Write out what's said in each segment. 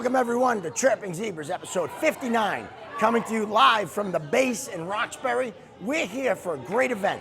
Welcome everyone to Chirping Zebras, episode 59, coming to you live from the base in Roxbury. We're here for a great event.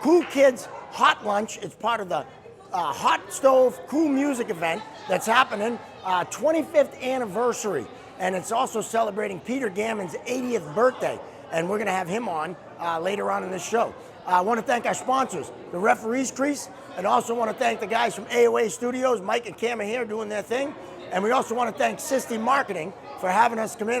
Cool Kids Hot Lunch. It's part of the Hot Stove Cool Music event that's happening, 25th anniversary. And it's also celebrating Peter Gammons' 80th birthday. And we're gonna have him on later on in this show. I want to thank our sponsors, the Referees Crease, and also want to thank the guys from AOA Studios, Mike and Cam are here doing their thing. And we also want to thank Sisti Marketing for having us come in,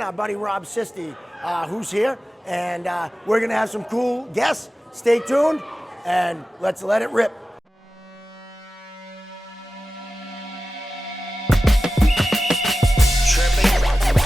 our buddy Rob Sisti, who's here. And we're going to have some cool guests. Stay tuned, and let's let it rip.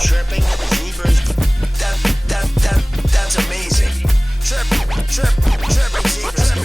Chirping, Zebras, that's amazing. Chirping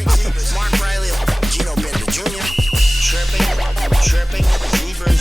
Zebras, Mark Riley, Gino Bender Jr. Chirping Zebras. Chirping Zebras.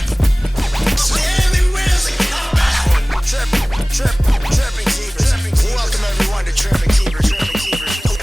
Welcome everyone to Chirping Zebras.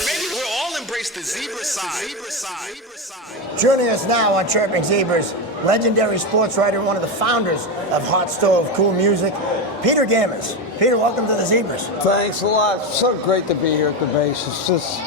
Maybe we'll all embrace the zebra side. Joining us now on Chirping Zebras, legendary sports writer and one of the founders of Hot Stove Cool Music, Peter Gammons. Peter, welcome to the Zebras. Thanks a lot. So great to be here at the base. It's just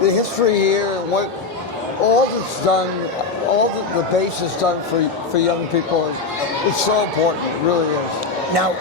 the history here and what all that's done, all that the base has done for young people. It's so important. It really is. Now,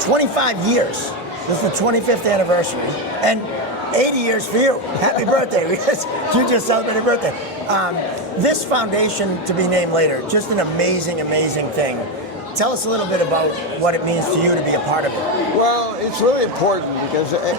25 years. This is the 25th anniversary, and 80 years for you. Happy birthday. You just celebrated your birthday. This foundation, to be named later, just an amazing, amazing thing. Tell us a little bit about what it means to you to be a part of it. Well, it's really important because I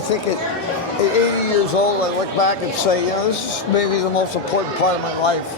think at 80 years old, I look back and say, this is maybe the most important part of my life.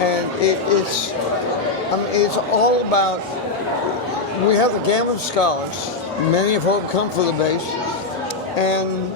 And it's all about, we have the Gammons Scholars, many of whom come for the base, and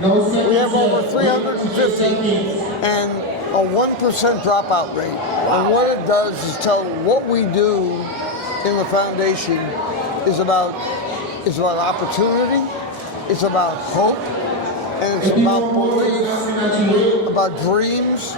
we have over 350 and a 1% dropout rate. And what it does is tell what we do in the foundation is about opportunity, it's about hope, and it's about belief, about dreams.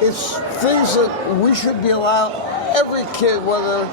It's things that we should be allowed, every kid, whether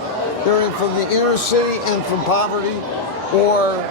they're from the inner city and from poverty, or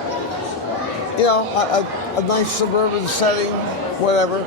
a nice suburban setting, whatever.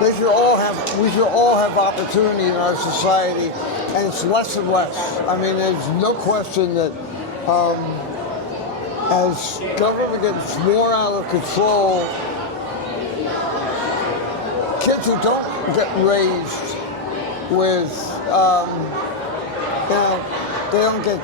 We should all have opportunity in our society, and it's less and less. I mean, there's no question that as government gets more out of control, kids who don't get raised with, they don't get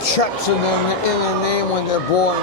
checks in their name when they're born.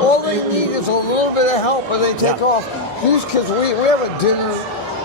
All they need is a little bit of help, and they take off. These kids, we have a dinner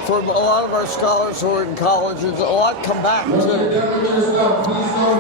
for a lot of our scholars who are in colleges. A lot come back too in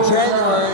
January,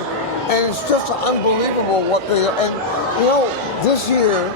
and it's just unbelievable what they. And this year,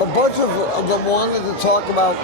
a bunch of them wanted to talk about,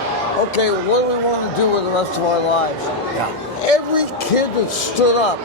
okay, what do we want to do with the rest of our lives? Yeah. Every kid that stood up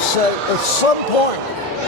said, at some point,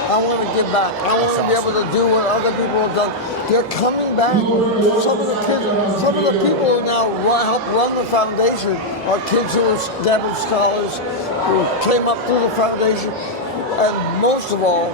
I want to give back. I want to be able to do what other people have done. They're coming back. Some of the people who now help run the foundation are kids who are Gammons Scholars, who came up through the foundation. And most of all,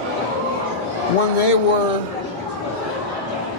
when they were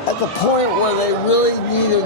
at the point where they really needed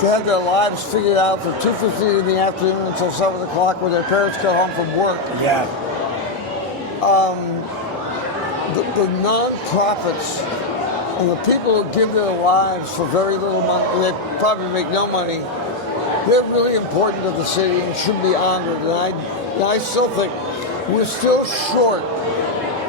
to have their lives figured out from 2:50 in the afternoon until 7 o'clock when their parents got home from work. Yeah. The non-profits and the people who give their lives for very little money, and they probably make no money, they're really important to the city and should be honored. And I still think we're still short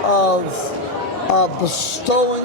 of bestowing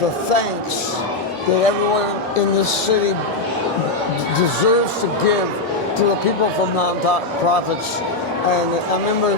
the thanks that everyone in this city deserves to give to the people from non-profits. And I remember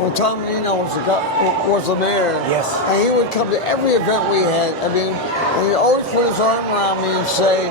when Tom Nino was the mayor, yes, and he would come to every event we had. And he always put his arm around me and say,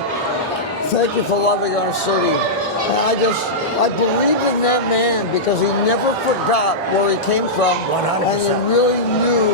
"Thank you for loving our city." And I believed in that man because he never forgot where he came from, 100%. and he really knew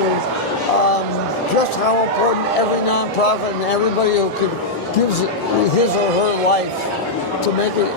just how important every nonprofit and everybody who could gives his or her life to make it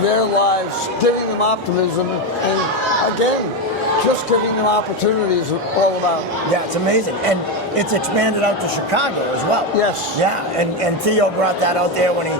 their lives, giving them optimism, and again, just giving them opportunities all about. Yeah, it's amazing. And it's expanded out to Chicago as well. Yes. Yeah, and Theo brought that out there when he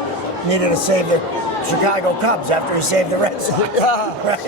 needed to save the Chicago Cubs after he saved the Red Sox. Yeah. Right?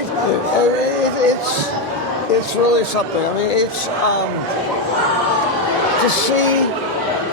It's really something. I mean, it's to see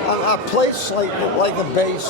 a place like the base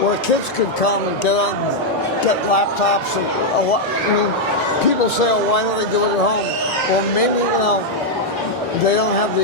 where kids could come and get laptops and people say, oh, why don't they do it at home? Well, maybe they don't have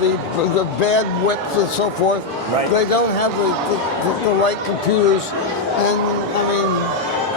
the bad width and so forth. Right. They don't have the right computers. And I mean,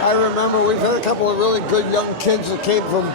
I remember we've had a couple of really good young kids that came from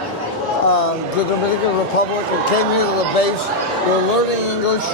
the Dominican Republic and came here to the base. They're learning English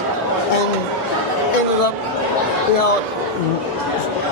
and ended up,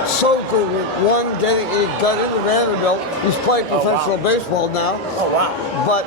so good. One he got into Vanderbilt. He's playing professional baseball now. Oh, wow. But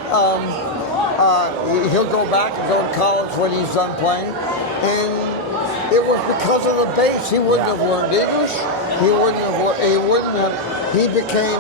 he'll go back and go to college when he's done playing. And it was because of the base. He wouldn't have learned English. He became,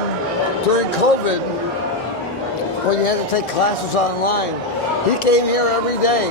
during COVID, when you had to take classes online, he came here every day,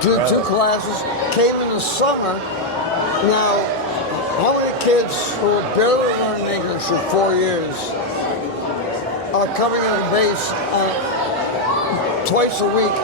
did 2 classes, came in the summer. Now, how many kids who have barely learned English for 4 years are coming to the base twice a week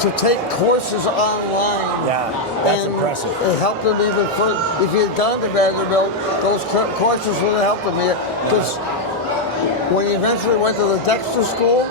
to take courses online? Yeah, that's and impressive. It helped them even further. If he had gone to Vanderbilt, those courses would have helped him here. Because when he eventually went to the Dexter School,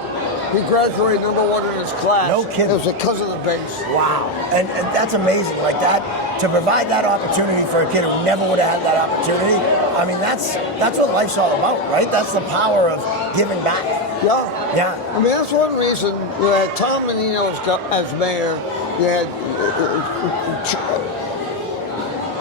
he graduated #1 in his class. No kidding. It was because of the base. Wow. And that's amazing. Like that, to provide that opportunity for a kid who never would have had that opportunity, I mean, that's what life's all about, right? That's the power of giving back. Yeah. Yeah. I mean, that's one reason you had Tom Menino as mayor. You had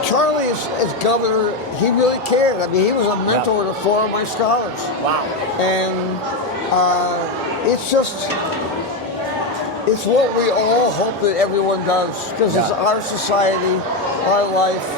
Charlie as governor. He really cared. I mean, he was a mentor to 4 of my scholars. Wow. And it's what we all hope that everyone does, because it's our society, our life,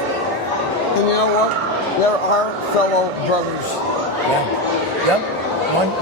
and you know what? They're our fellow brothers. Yeah. Yep.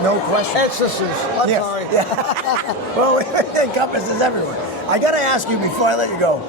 No question. And sisters. I'm sorry. Yeah. Well, it encompasses everyone. I got to ask you before I let you go,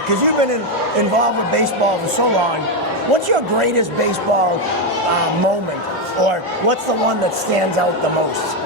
because you've been involved with baseball for so long, what's your greatest baseball moment, or what's the one that stands out the most?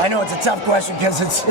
I know it's a tough question because it's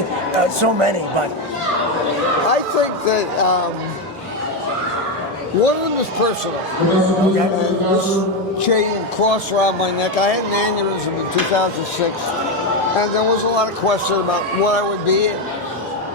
so many, but I think that one of them is personal. okay. This chain crossed around my neck. I had an aneurysm in 2006, and there was a lot of question about what I would be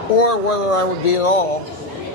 or whether I would be at all.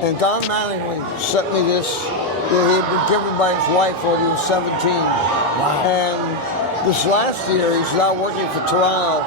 And Don Mattingly sent me this that he had been given by his wife when he was 17. Wow. And this last year, he's now working for Toronto.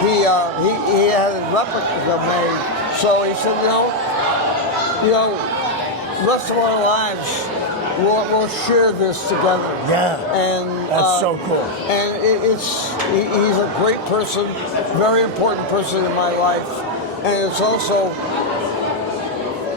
He had a replica made. So he said, the rest of our lives, we'll share this together. Yeah. And that's so cool. And he's a great person, very important person in my life. And it's also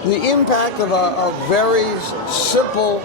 the impact of a very simple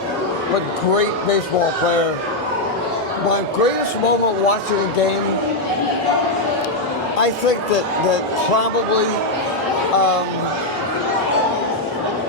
but great baseball player. My greatest moment watching a game, I think that probably,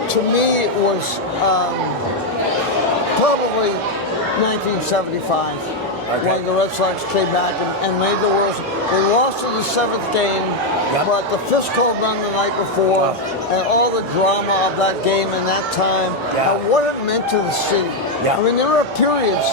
to me, it was probably 1975 when the Red Sox came back and made the World Series. They lost in the 7th game, but the fiscal run the night before and all the drama of that game and that time and what it meant to the city. I mean, there were periods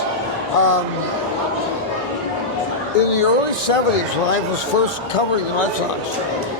in the early 70s when I was first covering the Red Sox.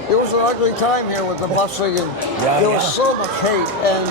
It was an ugly time here with the busing and there was so much hate. And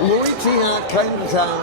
Louis T. came to town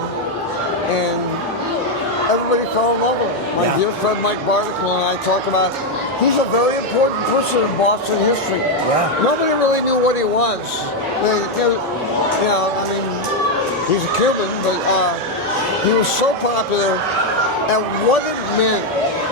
and everybody fell in love with him. My dear friend Mike Barticle and I talk about he's a very important person in Boston history. Nobody really knew what he was. I mean, he's a Cuban, but he was so popular. And what it meant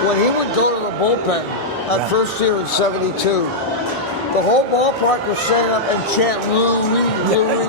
when he would go to the bullpen that first year in '72, the whole ballpark was stand up and chant Louis, Louis,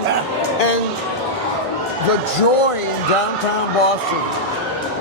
and the joy in downtown Boston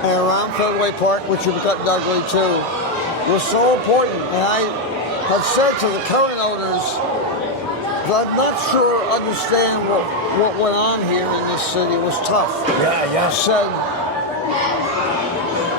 and around Fenway Park, which you've got ugly too, was so important. And I have said to the current owners that I'm not sure understand what went on here in this city. It was tough. Yeah. Said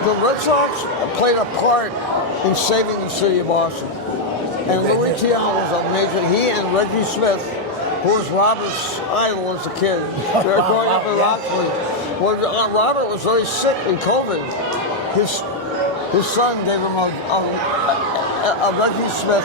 the Red Sox played a part in saving the city of Boston. And Louis Tiant was amazing. He and Reggie Smith, who was Robert's idol as a kid, they were growing up in Rockford. Well, Robert was very sick in COVID. His son gave him a Reggie Smith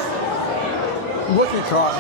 rookie card,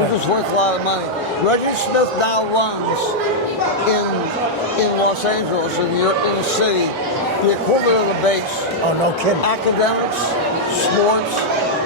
which is worth a lot of money. Reggie Smith now runs in Los Angeles, in the city, the equivalent of the base. Oh, no kidding. Academics, sports,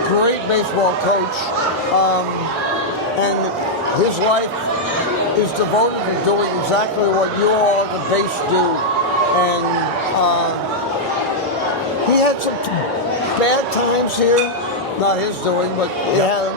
great baseball coach, and his life is devoted to doing exactly what you all at the base do. And he had some bad times here, not his doing, but he had them.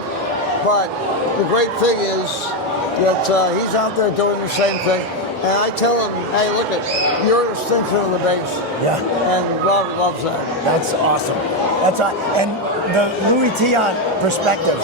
But the great thing is that he's out there doing the same thing. And I tell him, hey, look, you're an extension of the base. Yeah. And Robert loves that. That's awesome. And the Louis Tiant perspective,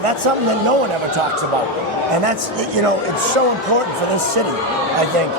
that's something that no one ever talks about. And that's, it's so important for this city, I think,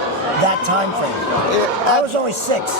that time frame. I was only 6,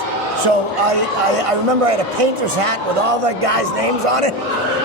so I remember I had a painter's hat with all the guys' names on it.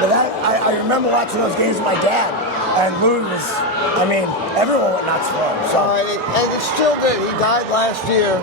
But I remember watching those games with my dad. And Louis was, everyone went nuts for him. So. And it still did. He died last year.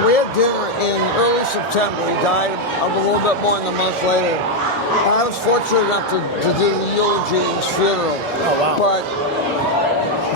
We had dinner in early September. He died a little bit more than a month later. And I was fortunate enough to do the eulogy at his funeral. Oh, wow. But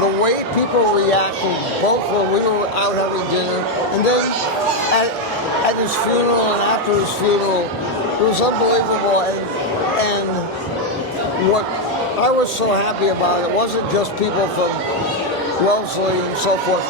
the way people reacted, both when we were out having dinner, and then at his funeral and after his funeral, it was unbelievable. And what I was so happy about it wasn't just people from Wellesley and so forth,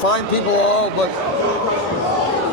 fine people all, but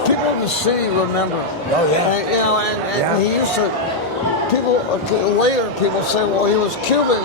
people in the city remember. Oh, yeah. And he used to, later people say, well, he was Cuban,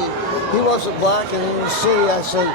he wasn't black, and in the city I said,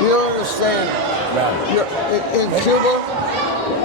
you don't understand. Yeah. In Cuba,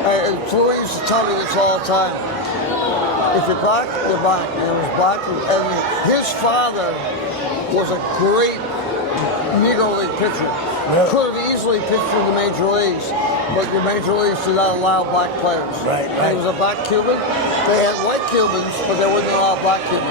and Chloe used to tell me this all the time, if you're black, you're black. And it was black, and his father was a great Negro League pitcher. Yeah. Could have easily pitched in the major leagues, but the major leagues did not allow black players. Right. And he was a black Cuban. They had white Cubans, but they wouldn't allow black Cubans.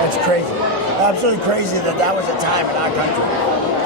That's crazy. Absolutely crazy that was a time in our country.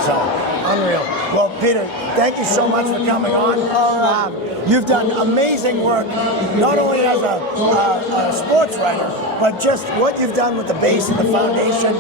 So, unreal. Well, Peter, thank you so much for coming on. You've done amazing work, not only as a sports writer, but just what you've done with the base and the foundation.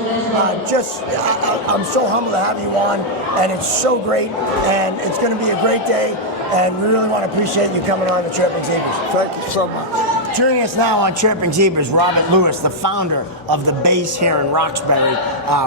I'm so humbled to have you on, and it's so great, and it's going to be a great day, and we really want to appreciate you coming on the Chirping Zebras. Thank you so much. Joining us now on Chirping Zebras, Robert Lewis, the founder of the base here in Roxbury.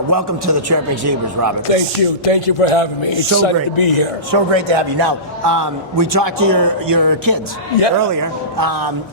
Welcome to the Chirping Zebras, Robert. Thank you. Thank you for having me. So Excited great to be here. So great to have you. Now, we talked to your kids earlier,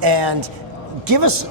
and give us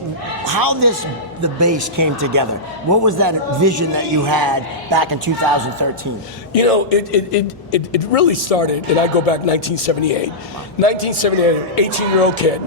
how the base came together. What was that vision that you had back in 2013? It really started, and I go back 1978. 1978, 18-year-old kid.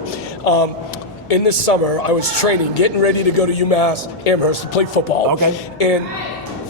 In this summer, I was training, getting ready to go to UMass Amherst to play football. Okay. And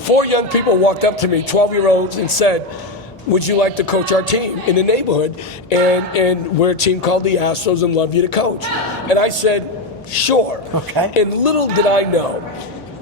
4 young people walked up to me, 12-year-olds, and said, would you like to coach our team in the neighborhood? And we're a team called the Astros and love you to coach. And I said, sure. Okay. And little did I know,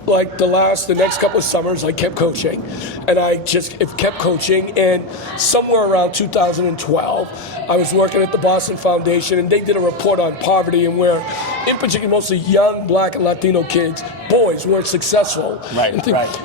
like the next couple of summers, I kept coaching. And I just kept coaching. And somewhere around 2012, I was working at the Boston Foundation, and they did a report on poverty and where, in particular, mostly young Black and Latino kids, boys, weren't successful. Right.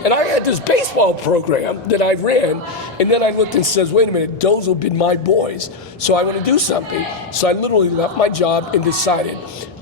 And I had this baseball program that I ran, and then I looked and says, wait a minute, those will be my boys. So I want to do something. So I literally left my job and decided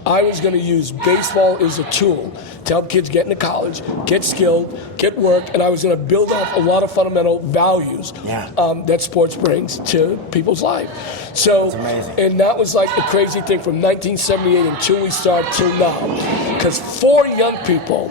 I was going to use baseball as a tool to help kids get into college, get skilled, get work, and I was going to build up a lot of fundamental values that sports brings to people's life. So, that's amazing. And that was like a crazy thing from 1978 until we start till now. Because 4 young people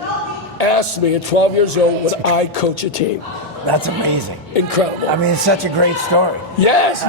asked me at 12 years old, would I coach a team? That's amazing. Incredible. I mean, it's such a great story. Yes.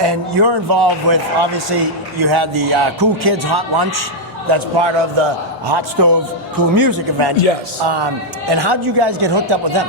And you're involved with, obviously, you had the Cool Kids Hot Lunch. That's part of the Hot Stove Cool Music event. Yes. And how did you guys get hooked up with them?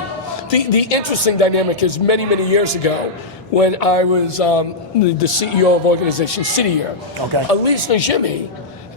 The interesting dynamic is many years ago, when I was the CEO of organization City Year. Okay. Allyce Najimy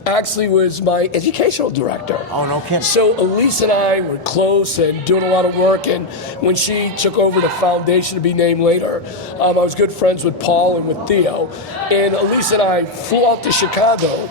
actually was my educational director. Oh, no kidding. So Allyce and I were close and doing a lot of work, and when she took over the foundation, to be named later, I was good friends with Paul and with Theo, and Allyce and I flew out to Chicago,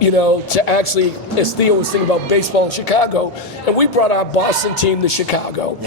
to actually, as Theo was thinking about baseball in Chicago, and we brought our Boston team to Chicago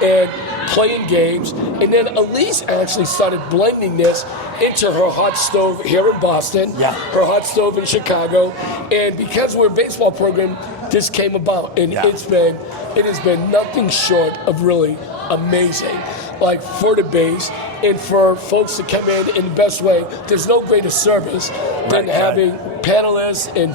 and playing games, and then Allyce actually started blending this into her hot stove here in Boston, her hot stove in Chicago, and because we're a baseball program, this came about, and it has been nothing short of really amazing, like for the base and for folks to come in the best way. There's no greater service than having panelists and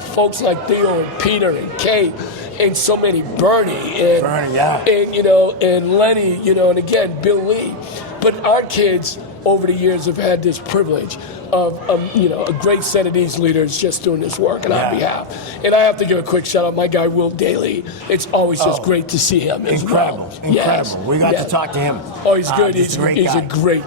folks like Theo and Peter and Kay and so many, Bernie and and Lenny, and again Bill Lee. But our kids over the years have had this privilege of a great set of these leaders just doing this work on our behalf. And I have to give a quick shout out my guy Will Dailey. It's always just great to see him. Incredible. We got to talk to him. Oh, he's good. He's a great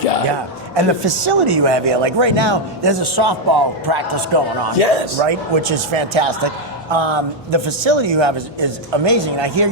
guy. Yeah. And the facility you have here, like right now, there's a softball practice going on. Yes. Right, which is fantastic. The facility you have is amazing. And I hear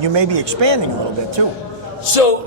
you may be expanding a little bit too. So,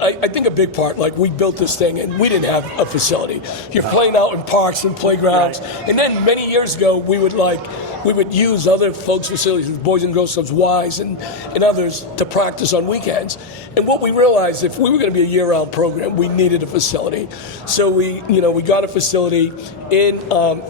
I think a big part, like we built this thing and we didn't have a facility. You're playing out in parks and playgrounds. Right. And then many years ago, we would use other folks' facilities, Boys and Girls Clubs, Wise, and others to practice on weekends. And what we realized, if we were going to be a year-round program, we needed a facility. So we got a facility in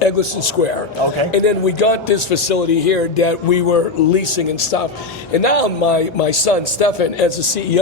Eggleston Square. Okay. And then we got this facility here that we were leasing and stuff. And now my son, Stephen, as the CEO,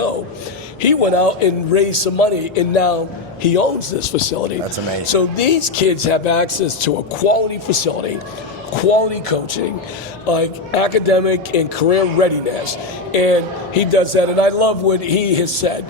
he went out and raised some money, and now he owns this facility. That's amazing. So these kids have access to a quality facility, quality coaching, like academic and career readiness, and he does that. And I love what he has said.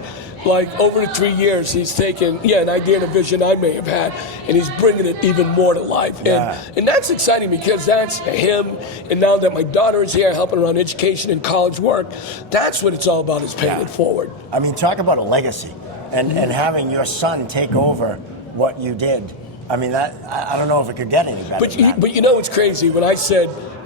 Like over the 3 years, he's taken an idea and a vision I may have had, and he's bringing it even more to life. And that's exciting because that's him. And now that my daughter is here helping around education and college work, that's what it's all about, is paying it forward. I mean, talk about a legacy and having your son take over what you did. I mean, that I don't know if it could get any better. But it's crazy. When I said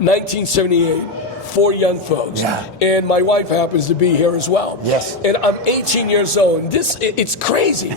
1978, 4 young folks, and my wife happens to be here as well. Yes. And I'm 18 years old, and it's crazy.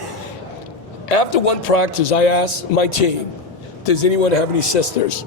After one practice, I asked my team, does anyone have any sisters?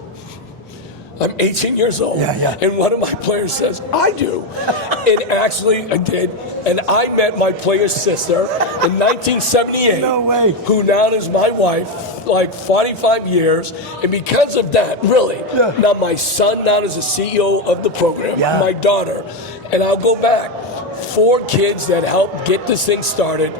I'm 18 years old, and one of my players says, I do. And actually, I did. And I met my player's sister in 1978. No way. Who now is my wife, like 45 years. And because of that, really, now my son now is the CEO of the program, my daughter. And I'll go back. 4 kids that helped get this thing started,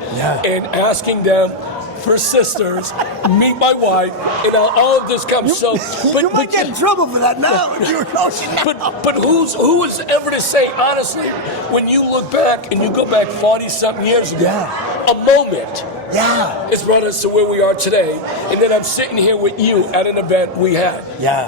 and asking them for sisters, meet my wife, and all of this comes. You might get in trouble for that now if you're coaching now. But who was ever to say, honestly, when you look back and you go back 40-something years ago, a moment has brought us to where we are today. And then I'm sitting here with you at an event we had.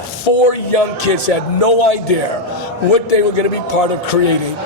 4 young kids had no idea what they were going to be part of creating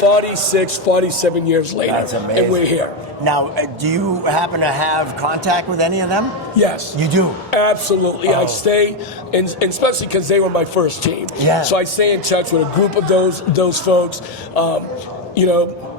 46, 47 years later. That's amazing. And we're here. Now, do you happen to have contact with any of them? Yes. You do? Absolutely. I stay, and especially because they were my first team. So I stay in touch with a group of those folks,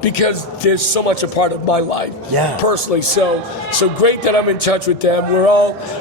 because there's so much a part of my life personally. So great that I'm in touch with them.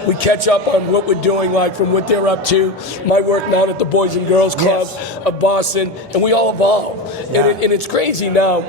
We catch up on what we're doing, like from what they're up to, my work now at the Boys and Girls Club of Boston, and we all evolve. And it's crazy now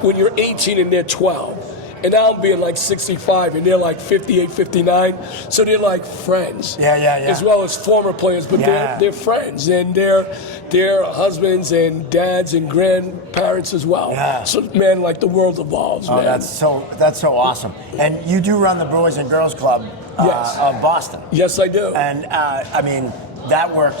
when you're 18 and they're 12. And now I'm being like 65, and they're like 58, 59. So they're like friends. As well as former players, but they're friends, and they're husbands and dads and grandparents as well. So man, like the world evolves. Oh, man. that's so awesome. And you do run the Boys and Girls Club of Boston. Yes, I do. And I mean, that work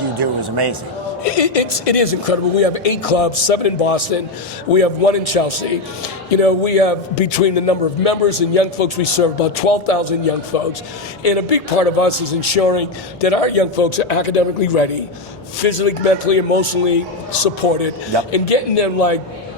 you do is amazing. It is incredible. We have 8 clubs, 7 in Boston. We have 1 in Chelsea. You know, we have, between the number of members and young folks we serve, about 12,000 young folks. And a big part of us is ensuring that our young folks are academically ready, physically, mentally, emotionally supported, and getting them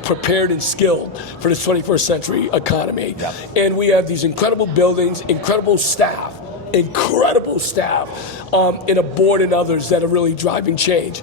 prepared and skilled for this 21st century economy. And we have these incredible buildings, incredible staff, and a board and others that are really driving change.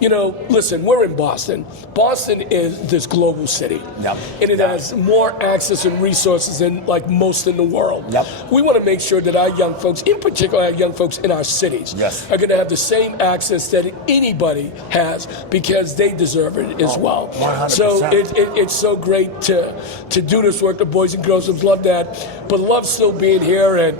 You know, listen, we're in Boston. Boston is this global city. And it has more access and resources than most in the world. We want to make sure that our young folks, in particular our young folks in our cities, are going to have the same access that anybody has, because they deserve it as well. 100%. So it's so great to do this work. The boys and girls have loved that. But love still being here, and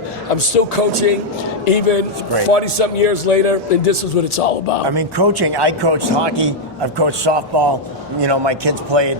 I'm still coaching even 40-something years later, and this is what it's all about. I mean, coaching, I coached hockey, I've coached softball, you know, my kids played.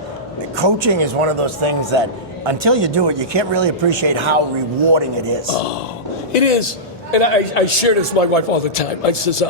Coaching is one of those things that until you do it, you can't really appreciate how rewarding it is. Oh, it is. And I share this with my wife all the time. I says,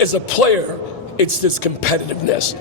as a player, it's this competitiveness.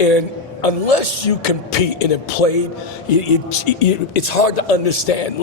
And unless you compete and have played, it's hard to understand.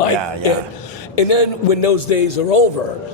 And then when those days are over,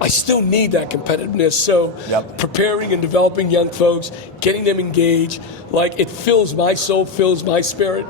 I still need that competitiveness. So preparing and developing young folks, getting them engaged, it fills my soul, fills my spirit.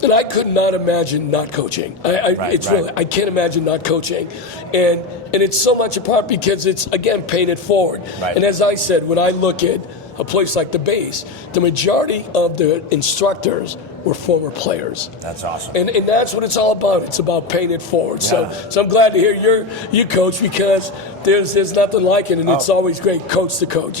And I could not imagine not coaching. I can't imagine not coaching. And it's so much a part because it's, again, paying it forward. And as I said, when I look at a place like the base, the majority of the instructors were former players. That's awesome. And that's what it's all about. It's about paying it forward. So I'm glad to hear you coach, because there's nothing like it, and it's always great coach to coach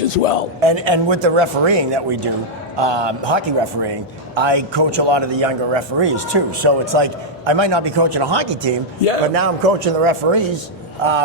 as well. And with the refereeing that we do, hockey refereeing, I coach a lot of the younger referees too. So it's I might not be coaching a hockey team, but now I'm coaching the referees.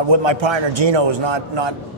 With my partner Gino, who's not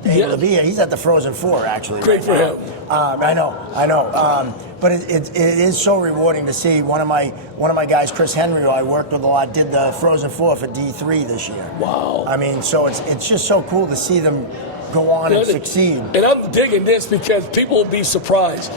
able to be here. He's at the Frozen Four, actually. Great for him. I know. But it is so rewarding to see one of my guys, Chris Henry, who I worked with a lot, did the Frozen Four for D3 this year. Wow. I mean, so it's just so cool to see them go on and succeed. And I'm digging this because people will be surprised.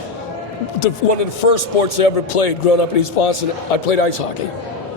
One of the first sports I ever played growing up in East Boston, I played ice hockey.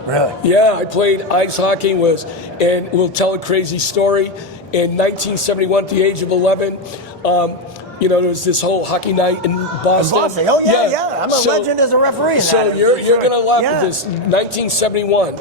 Really? Yeah, I played ice hockey, and we'll tell a crazy story. In 1971, at the age of 11, there was this whole hockey night in Boston. Oh, yeah. I'm a legend as a referee. So you're going to laugh at this. 1971,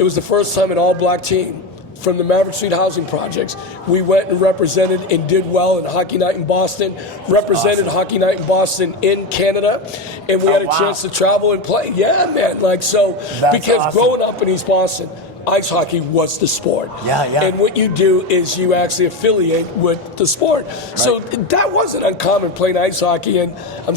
it was the first time an all-black team from the Maverick Street housing projects. We went and represented and did well in Hockey Night in Boston, represented Hockey Night in Boston in Canada, and we had a chance to travel and play. Yeah, man. Because awesome. Growing up in East Boston, ice hockey was the sport. Yeah. And what you do is you actually affiliate with the sport. Right. So that wasn't uncommon, playing ice hockey, and I'm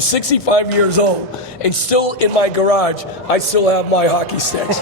65 years old, and still in my garage, I still have my hockey sticks.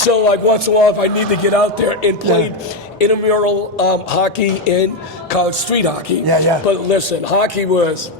So once in a while, if I need to get out there, and played intramural hockey in college street hockey. Yeah. But listen, hockey was...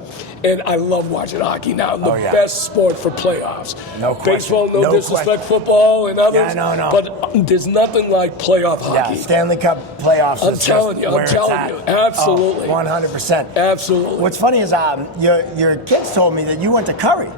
And I love watching hockey now. The best sport for playoffs. No question. Baseball, no disrespect, football and others. Yeah, no. But there's nothing like playoff hockey. Yeah, Stanley Cup playoffs. I'm telling you. Absolutely. 100%. Absolutely. What's funny is your kids told me that you went to Curry.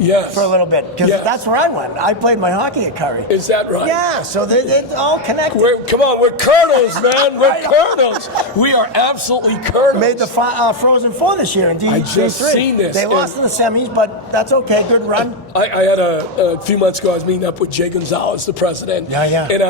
Yes. For a little bit, because that's where I went. I played my hockey at Curry. Is that right? Yeah, so they're all connected. Come on, we're colonels, man. We're colonels. We are absolutely colonels. Made the Frozen Four this year in D3. I just seen this. They lost in the semis, but that's okay. Good run. I had a few months ago, I was meeting up with Jay Gonzalez, the president. Yeah. And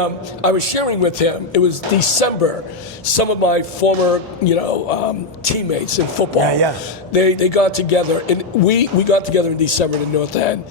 I was sharing with him, it was December, some of my former, teammates in football. Yeah. They got together, and we got together in December in the North End.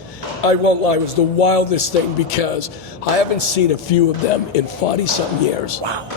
I won't lie, it was the wildest thing, because I haven't seen a few of them in 40-something years. Wow.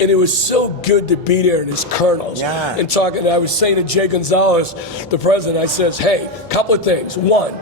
And it was so good to be there as colonels and talking. And I was saying to Jay Gonzalez, the president, I says, hey, a couple of things. One,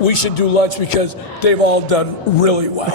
we should do lunch because they've all done really well.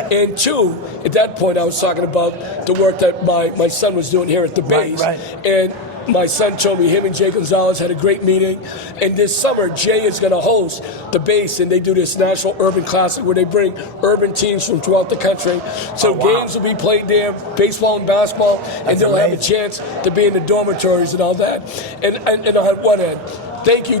And two, at that point, I was talking about the work that my son was doing here at the base. Right. And my son told me him and Jay Gonzalez had a great meeting. And this summer, Jay is going to host the base, and they do this National Urban Classic where they bring urban teams from throughout the country. So games will be played there, baseball and basketball, and they'll have a chance to be in the dormitories and all that. And on one end, thank you,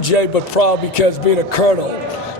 Jay, but proud because being a colonel,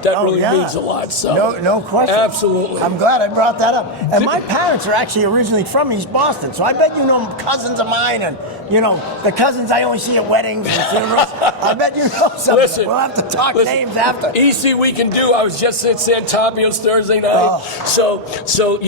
that really means a lot. So no question. Absolutely. I'm glad I brought that up. And my parents are actually originally from East Boston, so I bet you know cousins of mine, and the cousins I only see at weddings and funerals. I bet you know some. Listen, we'll have to talk names after. Easy we can do. I was just at San Antonio's Thursday night. So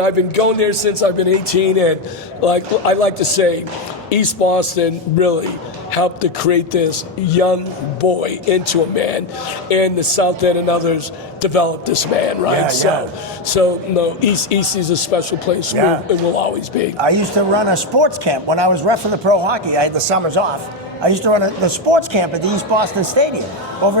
I've been going there since I've been 18, and I like to say, East Boston really helped to create this young boy into a man, and the South End and others developed this man, right? So no, East is a special place. It will always be. I used to run a sports camp when I was ref for the pro hockey. I had the summers off. I used to run the sports camp at the East Boston Stadium over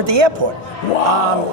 at the airport. Wow.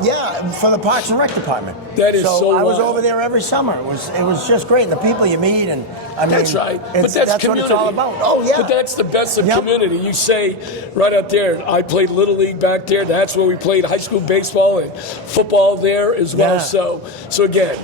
For the Parks and Rec Department. That is so I was wild. over there every summer. It was just great. And the people you meet, and that's right. But that's what it's all about. Oh yeah. But that's the best of community. You say right out there, I played Little League back there. That's where we played high school baseball and football there as well. So again,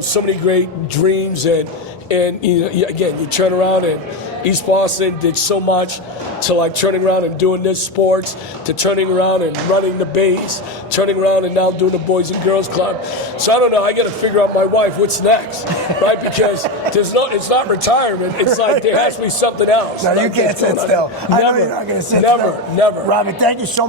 so many great dreams, and again, you turn around, and East Boston did so much to turning around and doing this sports, to turning around and running the base, turning around and now doing the Boys and Girls Club. So I don't know, I got to figure out my wife, what's next, right? Because it's not retirement. It's like there has to be something else. No, you can't sit still. I know you're not going to sit still. Never. Robbie, thank you so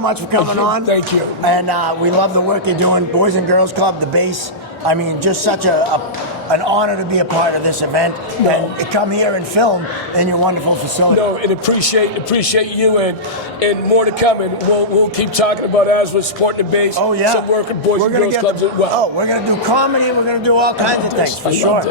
much for coming on. Thank you. And we love the work you're doing. Boys and Girls Club, the base. I mean, just such an honor to be a part of this event and come here and film in your wonderful facility. No, and appreciate you, and more to come. And we'll keep talking about as we're supporting the base. Oh yeah, some work at Boys and Girls Clubs as well. We're gonna do comedy. We're gonna do all kinds of things for sure.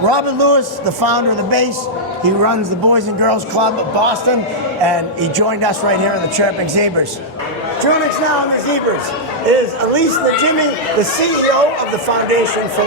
Robert Lewis, the founder of the base, he runs the Boys and Girls Club of Boston, and he joined us right here in the Chirping Zebras. Joining us now on the Zebras is Allyce Najimy, the CEO of the foundation for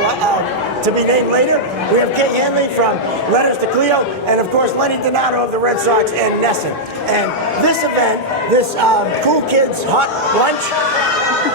to be named later. We have Kate Hanley from Letters to Cleo, and of course Lenny DiNardo of the Red Sox and NESN. And this event, this Cool Kids Hot Lunch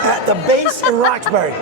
at the base in Roxbury.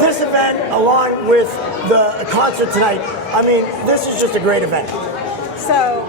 This event, along with the concert tonight, I mean, this is just a great event. So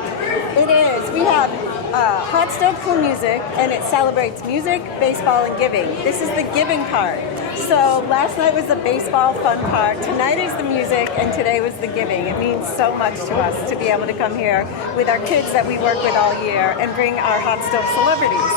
it is. We have Hot Stove Cool Music, and it celebrates music, baseball, and giving. This is the giving part. So last night was the baseball fun part. Tonight is the music, and today was the giving. It means so much to us to be able to come here with our kids that we work with all year and bring our hot stove celebrities.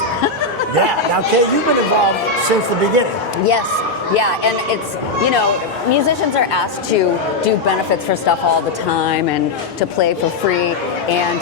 Yeah. Now, Kate, you've been involved since the beginning. Yes. Yeah, and it's, musicians are asked to do benefits for stuff all the time and to play for free and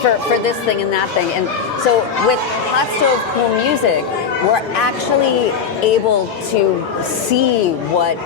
for this thing and that thing. And so with Hot Stove Cool Music, we're actually able to see what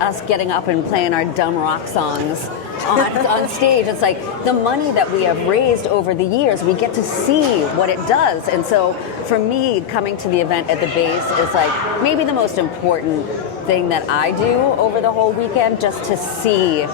us getting up and playing our dumb rock songs on stage. It's like the money that we have raised over the years, we get to see what it does. And so for me, coming to the event at the base is like maybe the most important thing that I do over the whole weekend, just to see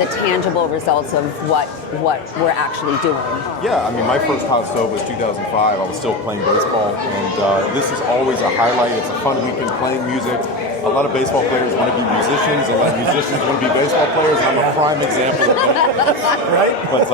the tangible results of what we're actually doing. Yeah, I mean, my first hot stove was 2005. I was still playing baseball, and this is always a highlight. It's a fun weekend playing music. A lot of baseball players want to be musicians, and a lot of musicians want to be baseball players. And I'm a prime example of that. Right? But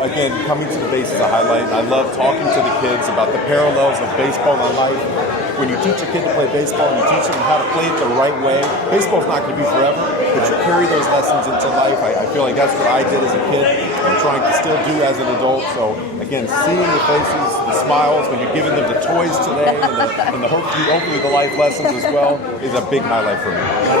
again, coming to the base is a highlight. I love talking to the kids about the parallels of baseball and life. When you teach a kid to play baseball and you teach them how to play it the right way, baseball's not going to be forever, but you carry those lessons into life. I feel like that's what I did as a kid. I'm trying to still do as an adult. So again, seeing the faces, the smiles when you're giving them the toys today, and hopefully the life lessons as well, is a big highlight for me. Well,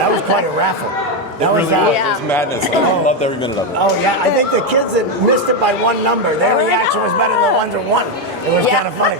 that was quite a raffle. It really was. It was madness. I loved every minute of it. Oh yeah, I think the kids that missed it by one number, their reaction was better than the ones that won. It was kind of funny.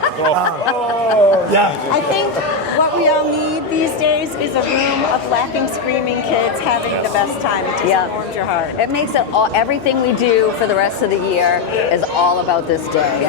Yeah. I think what we all need these days is a room of laughing, screaming kids having the best time. It just warms your heart. It makes it all, everything we do for the rest of the year is all about this day.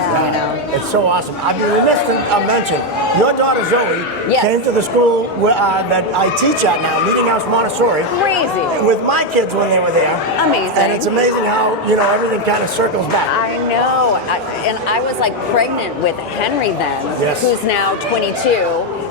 It's so awesome. I'd be remiss to mention, your daughter Zoe came to the school that I teach at now, Meeting House Montessori. Crazy. With my kids when they were there. Amazing. And it's amazing how, everything kind of circles back. I know. and I was like pregnant with Henry then, Yes. who's now 22,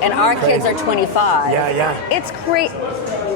and our kids are 25. Yeah. It's great.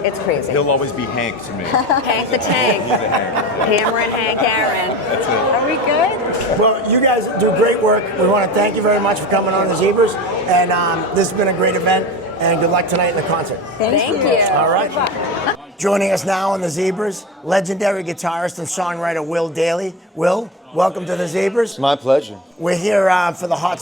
It's crazy. He'll always be Hank to me. Hank the Tank. He's a Hank. Hammer and Hank Aaron. That's it. Are we good? Well, you guys do great work. We want to thank you very much for coming on the Zebras, and this has been a great event. And good luck tonight in the concert. Thank you. All right. Joining us now on the Zebras, legendary guitarist and songwriter Will Dailey. Will, welcome to the Zebras. My pleasure. We're here for the Hot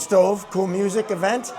Stove Cool Music event.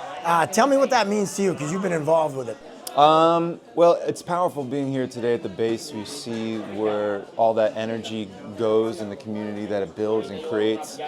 Tell me what that means to you, because you've been involved with it. Well, it's powerful being here today at the base. We see where all that energy goes in the community that it builds and creates.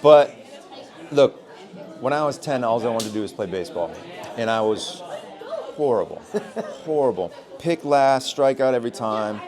But look, when I was 10, all I wanted to do was play baseball. And I was horrible. Pick last, strike out every time,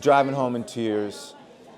driving home in tears.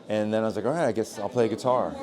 And then I was like, all right, I guess I'll play guitar,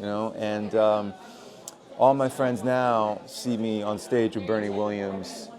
And all my friends now see me on stage with Bernie Williams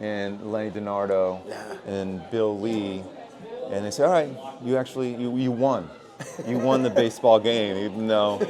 and Lenny DiNardo and Bill Lee, and they say, all right, you won. You won the baseball game, even though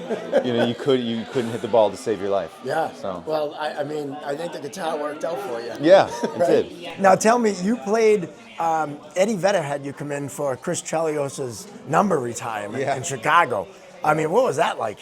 you couldn't hit the ball to save your life. Yeah. So. Well, I mean, I think the guitar worked out for you. Yeah, it did. Now tell me, you played. Eddie Vedder had you come in for Chris Chelios's number retirement in Chicago. I mean, what was that like?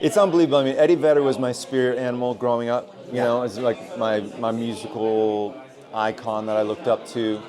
It's unbelievable. I mean, Eddie Vedder was my spirit animal growing up. You know, it's like my musical icon that I looked up to.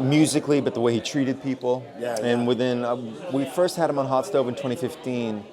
Musically, but the way he treated people. And within, we first had him on Hot Stove in 2015.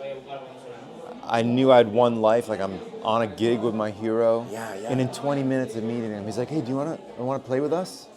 I knew I'd won life, like I'm on a gig with my hero. And in 20 minutes of meeting him, he's like, hey, do you want to play with us?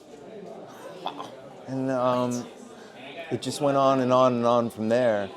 And it just went on and on and on from there.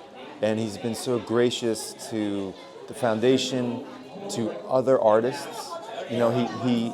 And he's been so gracious to the foundation, to other artists. You know, he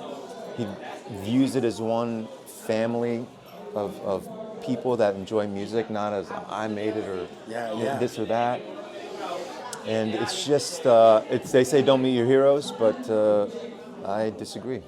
views it as one family of people that enjoy music, not as I made it or this or that. And it's just, they say don't meet your heroes, but I disagree.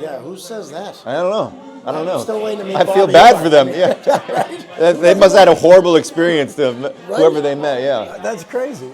Yeah, who says that? I don't know. I'm still waiting to meet I feel Bobby bad Ewing. for them, yeah. They must have had a horrible experience, whoever they met, yeah. That's crazy.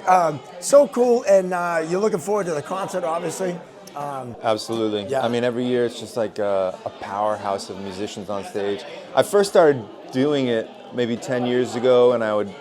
So cool, and you're looking forward to the concert, obviously. Absolutely. Yeah. I mean, every year it's just like a powerhouse of musicians on stage. I first started doing it maybe 10 years ago, and I would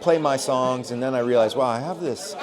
play my songs, and then I realized, wow, I have this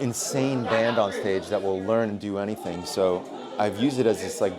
insane band on stage that will learn and do anything. So I've used it as this like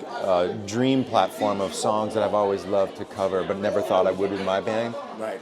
dream platform of songs that I've always loved to cover, but never thought I would with my band. Right.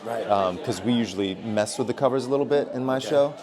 Because we usually mess with the covers a little bit in my show.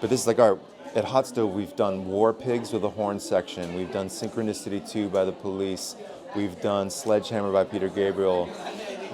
But this is like at Hot Stove, we've done War Pigs with a horn section. We've done Synchronicity 2 by the Police. We've done Sledgehammer by Peter Gabriel.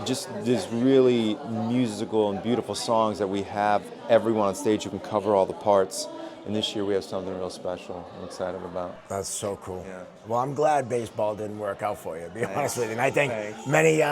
Just these really musical and beautiful songs that we have everyone on stage who can cover all the parts. And this year we have something real special I'm excited about. That's so cool. Yeah. Well, I'm glad baseball didn't work out for you, to be honest with you. And I think Thanks. many,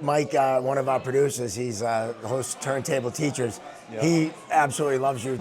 Mike, one of our producers, he's hosts Turntable Teachers. Yep. He absolutely loves you,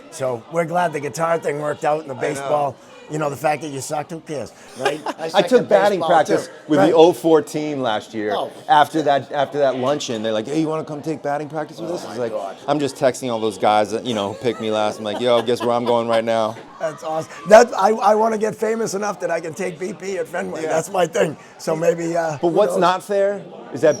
So we're glad the guitar thing worked out and the baseball. The fact that you sucked, who cares, right? I took batting practice with the 0-4 team last year. After that luncheon, they're like, hey, you want to come take batting practice with us? I was like, I'm just texting all those guys that, who picked me last. I'm like, yo, guess where I'm going right now? That's awesome. I want to get famous enough that I can take BP at Fenway. That's my thing. So maybe. But what's not fair is that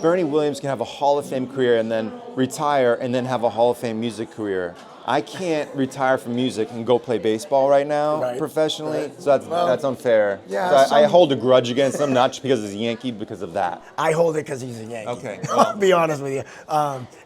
Bernie Williams can have a Hall of Fame career and then retire and then have a Hall of Fame music career. I can't retire from music and go play baseball right now professionally, so that's unfair. Yeah, so I hold a grudge against him, not just because he's a Yankee, because of that. I hold it because he's a Yankee. Okay. I'll be honest with you.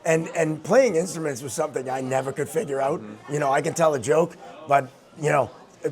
And playing instruments was something I never could figure out. Mm-hmm. I can tell a joke, but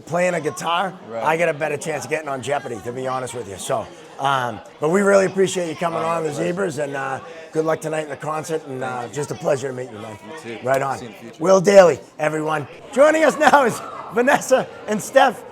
playing a guitar, I get a better chance of getting on Jeopardy, to be honest with you. So, but we really appreciate you coming on the Zebras, and good luck tonight in the concert, and just a pleasure to meet you, man. You too. Right on. See you in the future. Will Dailey, everyone. Joining us now is Vanessa and Steph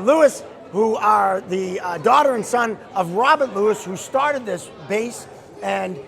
Lewis, who are the daughter and son of Robert Lewis, who started this base. And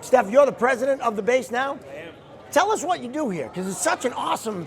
Steph, you're the president of the base now? I am. Tell us what you do here, because it's such an awesome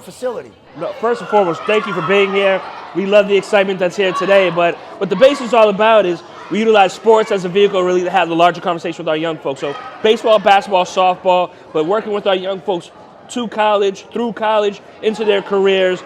facility. No, first and foremost, thank you for being here. We love the excitement that's here today, but what the base is all about is we utilize sports as a vehicle really to have the larger conversation with our young folks. So baseball, basketball, softball, but working with our young folks to college, through college, into their careers.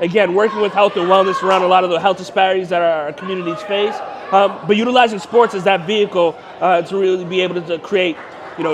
Again, working with health and wellness around a lot of the health disparities that our communities face, but utilizing sports as that vehicle to really be able to create,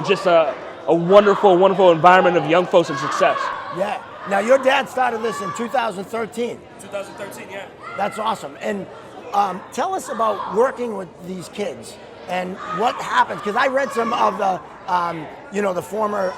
just a wonderful, wonderful environment of young folks and success. Yeah. Now, your dad started this in 2013. 2013, yeah. That's awesome. And tell us about working with these kids and what happens, because I read some of the, the former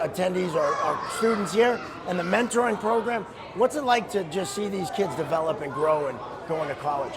attendees or students here and the mentoring program. What's it like to just see these kids develop and grow and go into college?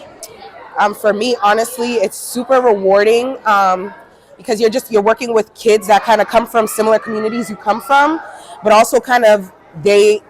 For me, honestly, it's super rewarding because you're working with kids that kind of come from similar communities you come from, but also kind of they're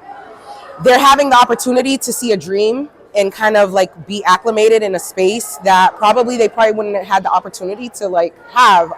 having the opportunity to see a dream and kind of like be acclimated in a space that they probably wouldn't have had the opportunity to like have.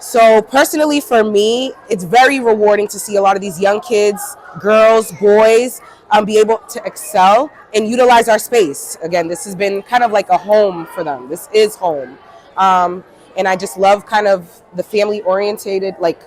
So personally for me, it's very rewarding to see a lot of these young kids, girls, boys, be able to excel and utilize our space. Again, this has been kind of like a home for them. This is home. And I just love kind of the family orientated like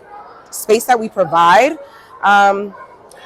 space that we provide.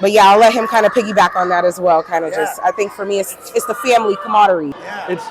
But yeah, I'll let him kind of piggyback on that as well. Kind of I think for me, it's the family camaraderie. Yeah. It's,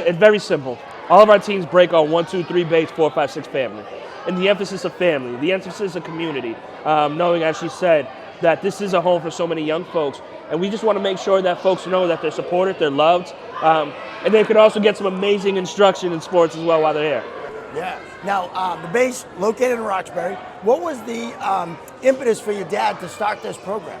it's very simple. All of our teams break on 1, 2, 3 base, 4, 5, 6 family. And the emphasis of family, the emphasis of community, knowing, as she said, that this is a home for so many young folks. And we just want to make sure that folks know that they're supported, they're loved, and they can also get some amazing instruction in sports as well while they're here. Yeah. Now, the base located in Roxbury. What was the impetus for your dad to start this program?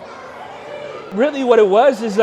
Really what it was is,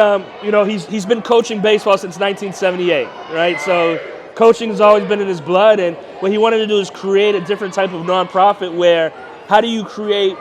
he's been coaching baseball since 1978, right? So coaching has always been in his blood, and what he wanted to do is create a different type of nonprofit where how do you create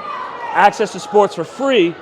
access to sports for free,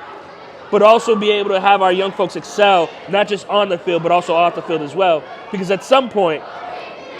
but also be able to have our young folks excel, not just on the field, but also off the field as well. Because at some point,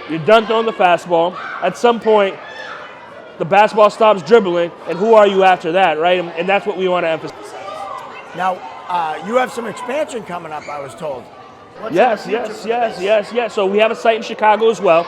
you're done throwing the fastball. At some point, the basketball stops dribbling, and who are you after that, right? And that's what we want to emphasize. Now, you have some expansion coming up, I was told. What's Yes. So we have a site in Chicago as well,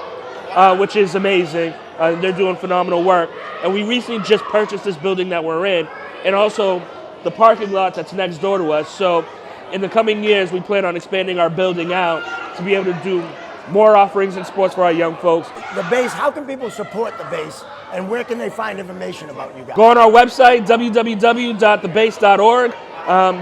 which is amazing. They're doing phenomenal work. And we recently just purchased this building that we're in, and also the parking lot that's next door to us. So in the coming years, we plan on expanding our building out to be able to do more offerings in sports for our young folks. The base, how can people support the base, and where can they find information about you guys? Go on our website, www.thebase.org.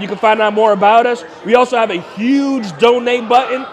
You can find out more about us. We also have a huge donate button.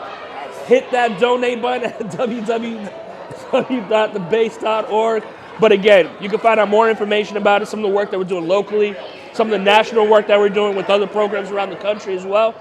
Hit that donate button at www.thebase.org. But again, you can find out more information about it, some of the work that we're doing locally, some of the national work that we're doing with other programs around the country as well.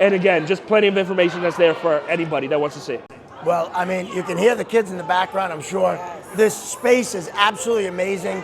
And again, just plenty of information that's there for anybody that wants to see it. Well, I mean, you can hear the kids in the background, I'm sure. This space is absolutely amazing.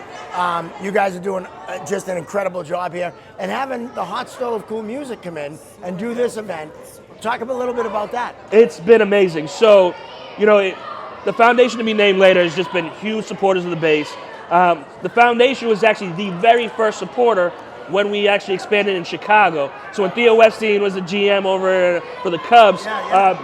You guys are doing just an incredible job here. And having the Hot Stove Cool Music come in and do this event, talk a little bit about that. It's been amazing. So, the foundation to be named later has just been huge supporters of the base. The foundation was actually the very first supporter when we actually expanded in Chicago. So when Theo Epstein was the GM over for the Cubs,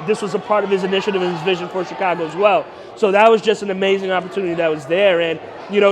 this was a part of his initiative and his vision for Chicago as well. So that was just an amazing opportunity that was there, and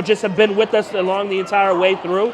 just have been with us along the entire way through.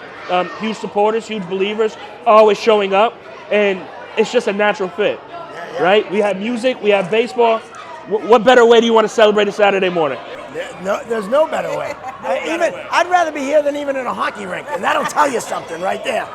Huge supporters, huge believers, always showing up, and it's just a natural fit, right? We have music, we have baseball. What better way do you want to celebrate a Saturday morning? There's no better way. I'd rather be here than even in a hockey rink, and that'll tell you something right there.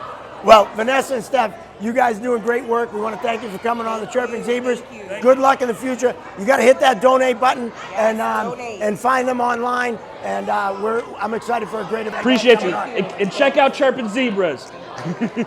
Well, Vanessa and Steph, you guys doing great work. We want to thank you for coming on the Chirping Zebras. Good luck in the future. You got to hit that donate button and find them online. And I'm excited for a great event. Appreciate you. And check out Chirping Zebras.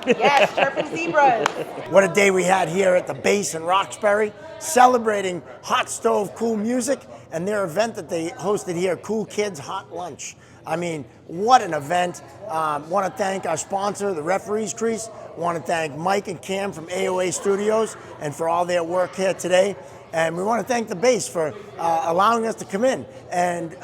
Yes, Chirping Zebras. What a day we had here at the base in Roxbury, celebrating Hot Stove Cool Music and their event that they hosted here, Cool Kids Hot Lunch. I mean, what an event. Want to thank our sponsor, the Referees Crease. Want to thank Mike and Cam from AOA Studios and for all their work here today. And we want to thank the base for allowing us to come in and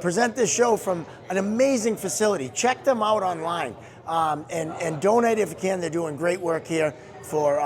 present this show from an amazing facility. Check them out online and donate if you can. They're doing great work here for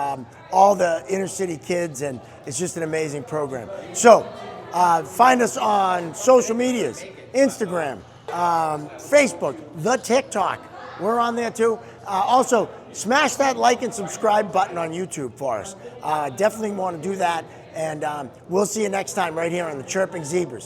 all the inner city kids, and it's just an amazing program. So find us on social medias, Instagram, Facebook, the TikTok, We're on there too. Also, smash that like and subscribe button on YouTube for us. Definitely want to do that. And we'll see you next time right here on the Chirping Zebras.